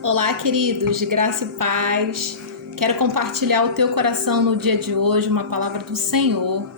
Olá, queridos, graça e paz. Quero compartilhar o teu coração no dia de hoje uma palavra do Senhor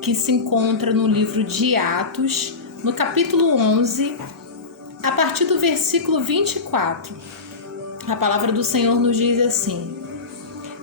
que se encontra no livro de Atos, no capítulo 11, a partir do versículo 24. A palavra do Senhor nos diz assim: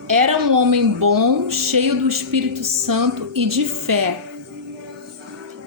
Era um homem bom, cheio do Espírito Santo e de fé,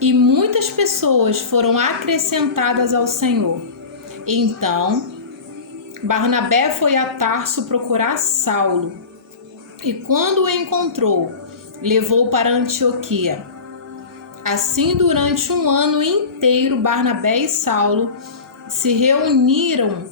e muitas pessoas foram acrescentadas ao Senhor. Então, Barnabé foi a Tarso procurar Saulo, e quando o encontrou, levou para Antioquia. Assim, durante um ano inteiro, Barnabé e Saulo se reuniram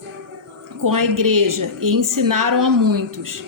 com a igreja e ensinaram a muitos.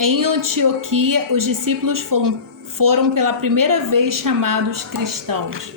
Em Antioquia, os discípulos foram pela primeira vez chamados cristãos.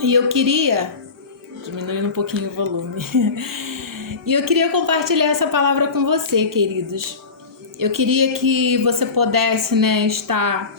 E eu queria, diminuindo um pouquinho o volume, e eu queria compartilhar essa palavra com você, queridos. Eu queria que você pudesse, estar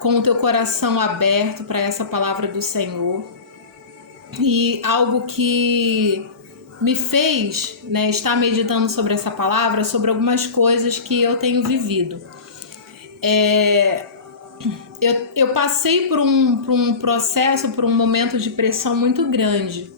com o teu coração aberto para essa palavra do Senhor. E algo que me fez, estar meditando sobre essa palavra, sobre algumas coisas que eu tenho vivido. Eu passei por um processo, por um momento de pressão muito grande.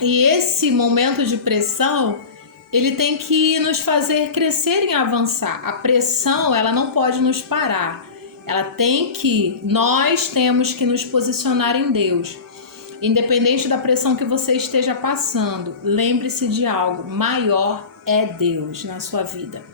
E esse momento de pressão, ele tem que nos fazer crescer e avançar. A pressão, ela não pode nos parar. Nós temos que nos posicionar em Deus. Independente da pressão que você esteja passando, lembre-se de algo: maior é Deus na sua vida.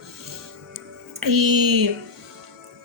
E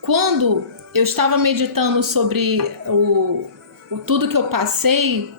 quando eu estava meditando sobre tudo que eu passei,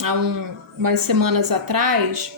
há umas semanas atrás,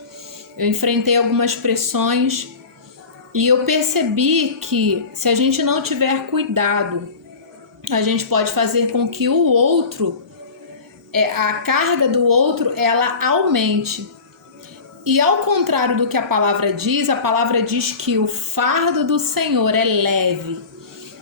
eu enfrentei algumas pressões e eu percebi que, se a gente não tiver cuidado, a gente pode fazer com que o outro, a carga do outro, ela aumente. E ao contrário do que a palavra diz que o fardo do Senhor é leve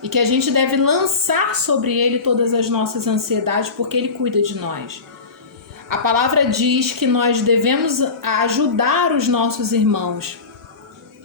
e que a gente deve lançar sobre ele todas as nossas ansiedades, porque ele cuida de nós. A palavra diz que nós devemos ajudar os nossos irmãos,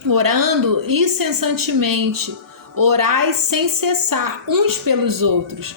orando incessantemente, orai sem cessar uns pelos outros.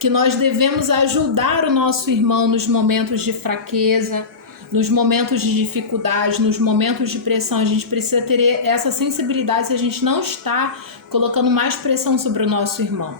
Que nós devemos ajudar o nosso irmão nos momentos de fraqueza, nos momentos de dificuldade, nos momentos de pressão. A gente precisa ter essa sensibilidade se a gente não está colocando mais pressão sobre o nosso irmão.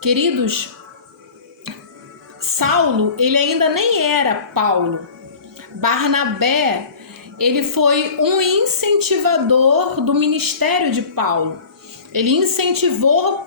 Queridos, Saulo, ele ainda nem era Paulo. Barnabé, ele foi um incentivador do ministério de Paulo. Ele incentivou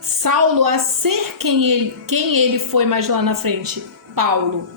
Saulo a ser quem ele foi mais lá na frente, Paulo.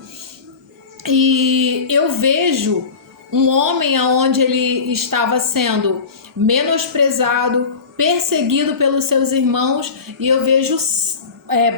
E eu vejo um homem onde ele estava sendo menosprezado, perseguido pelos seus irmãos, e eu vejo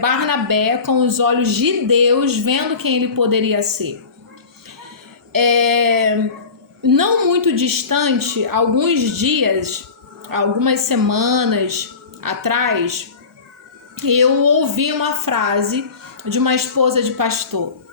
Barnabé com os olhos de Deus, vendo quem ele poderia ser. Não muito distante, alguns dias, algumas semanas atrás, eu ouvi uma frase de uma esposa de pastor.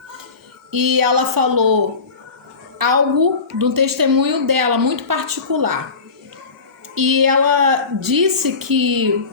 E ela falou algo do testemunho dela, muito particular. E ela disse que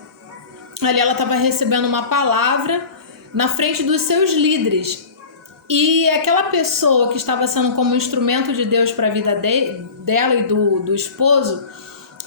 ali ela estava recebendo uma palavra na frente dos seus líderes. E aquela pessoa que estava sendo como instrumento de Deus para a vida dela e do esposo,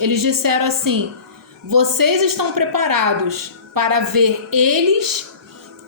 eles disseram assim: vocês estão preparados para ver eles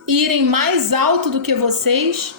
irem mais alto do que vocês?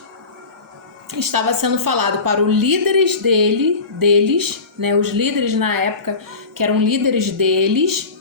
Estava sendo falado para os líderes deles, os líderes na época que eram líderes deles.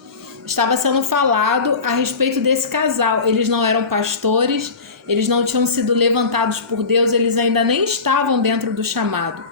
Estava sendo falado a respeito desse casal. Eles não eram pastores, eles não tinham sido levantados por Deus, eles ainda nem estavam dentro do chamado.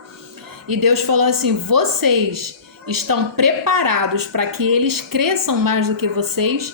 E Deus falou assim: vocês estão preparados para que eles cresçam mais do que vocês?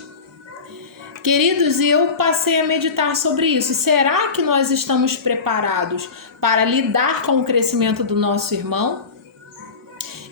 Queridos, e eu passei a meditar sobre isso. Será que nós estamos preparados para lidar com o crescimento do nosso irmão?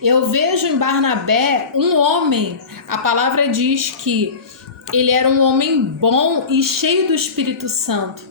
Eu vejo em Barnabé um homem, a palavra diz que ele era um homem bom e cheio do Espírito Santo.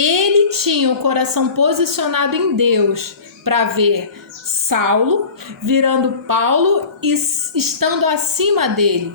ele tinha o coração posicionado em Deus para ver Saulo virando Paulo e estando acima dele.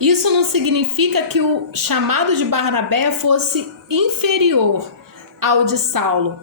Isso não significa que o chamado de Barnabé fosse inferior ao de Saulo.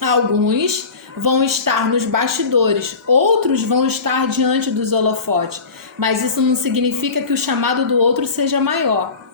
Alguns vão estar nos bastidores, outros vão estar diante dos holofotes, mas isso não significa que o chamado do outro seja maior.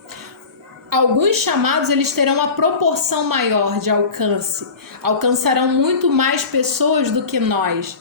Alguns chamados eles terão uma proporção maior de alcance, alcançarão muito mais pessoas do que nós.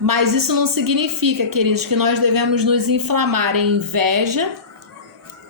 Mas isso não significa, queridos, que nós devemos nos inflamar em inveja,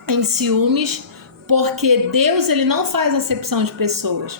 em ciúmes, porque Deus ele não faz acepção de pessoas.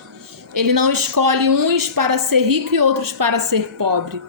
Ele não escolhe uns para ser rico e outros para ser pobre.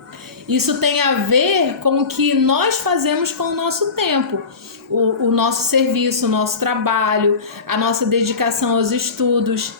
Isso tem a ver com o que nós fazemos com o nosso tempo, o nosso serviço, o nosso trabalho, a nossa dedicação aos estudos.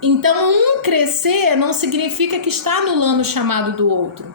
Então, um crescer não significa que está anulando o chamado do outro.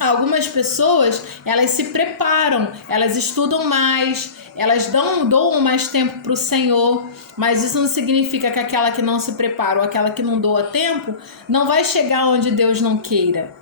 Algumas pessoas, elas se preparam, elas estudam mais, elas doam mais tempo para o Senhor, mas isso não significa que aquela que não se prepara ou aquela que não doa tempo não vai chegar onde Deus não queira.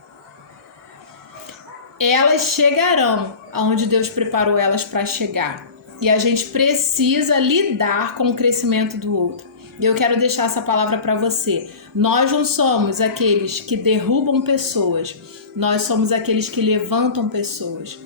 Elas chegarão aonde Deus preparou elas para chegar. E a gente precisa lidar com o crescimento do outro. E eu quero deixar essa palavra para você. Nós não somos aqueles que derrubam pessoas. Nós somos aqueles que levantam pessoas.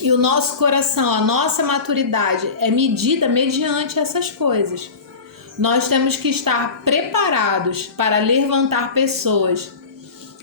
E o nosso coração, a nossa maturidade é medida mediante essas coisas. Nós temos que estar preparados para levantar pessoas.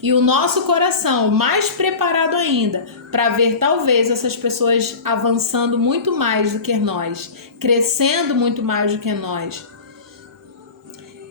E o nosso coração mais preparado ainda para ver talvez essas pessoas avançando muito mais do que nós, crescendo muito mais do que nós.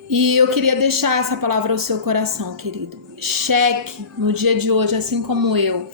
E eu queria deixar essa palavra ao seu coração, querido. Cheque no dia de hoje, assim como eu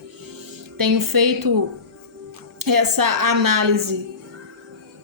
tenho feito essa análise.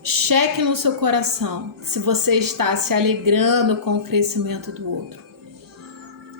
Cheque no seu coração se você está se alegrando com o crescimento do outro.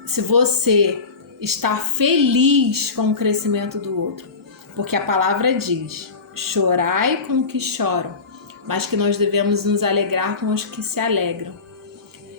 Se você está feliz com o crescimento do outro. Porque a palavra diz: chorai com os que choram, mas que nós devemos nos alegrar com os que se alegram.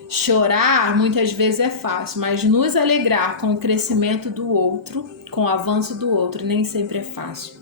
Chorar muitas vezes é fácil, mas nos alegrar com o crescimento do outro, com o avanço do outro, nem sempre é fácil.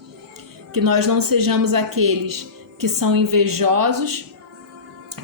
Que nós não sejamos aqueles que são invejosos,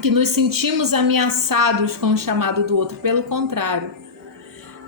que nos sentimos ameaçados com o chamado do outro. Pelo contrário,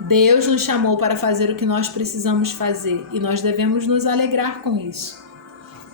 Deus nos chamou para fazer o que nós precisamos fazer e nós devemos nos alegrar com isso.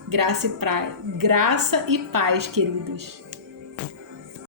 Graça e paz, queridos.